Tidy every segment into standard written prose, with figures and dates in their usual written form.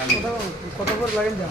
কত করে লাগেন যা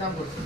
কাম করছি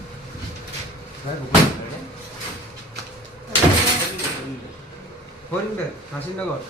হরিণবে হাসিনগর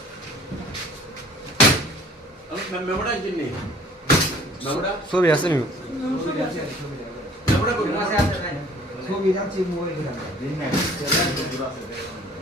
ছবি আছে নি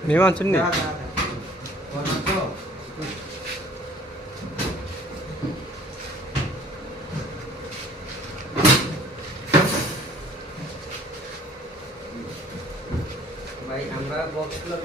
মেহমান শুননি ভাই আমরা বক্সগুলো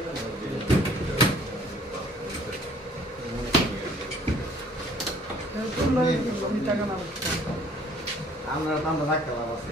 আমরা দাম রাখতে লাভ আছে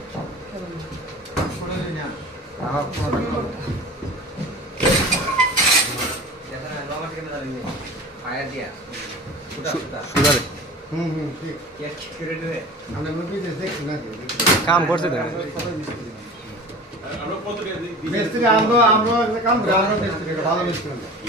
কাম করছে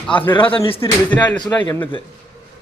আপনারা তো মিস্ত্রি মিস্ত্রি আইলে শুনাই কেমনিতে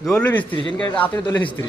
দোলে মিস্ত্রি কিন্তু আপনি দোলে মিস্ত্রি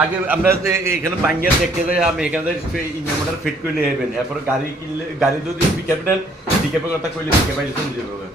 আগে আমরা এখানে বাঙ্গিয়া দেখতে যাই আমি এখানে ইঞ্জিন মোটর ফিট করে নিয়ে যাবেন এরপর গাড়ি কিনলে গাড়ি যদি পিকআপ নেন পিকআপের কথা কইলে পিকআপ আইলে চলে যাবে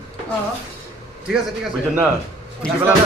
ঠিক আছে ঠিক আছে বুঝছেন না পিকআপ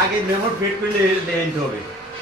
আগে মেমোর ফিট করলে নিতে হবে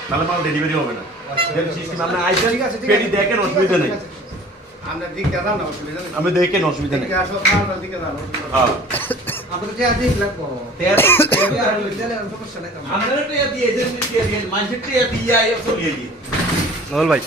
তাহলে মাল ডেলিভারি হবে না সিস্টেম আমরা আইসেন পেডি দেখেন অসুবিধা নেই আমরা দেখেন অসুবিধা নেই হ্যাঁ আপনাদের যে আদি লাগবো আমরা তো দিয়ে এজেন্ট দিয়ে মানচিত্র দিয়ে আই চলিয়ে দিয়ে নবল ভাই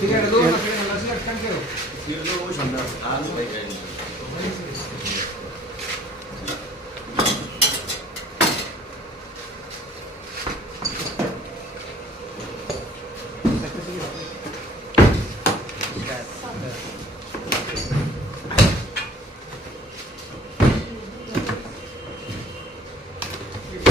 ঠিক আছে দো না সিলেক্ট কান করো ওই সন্ধ্যা আজ ভাই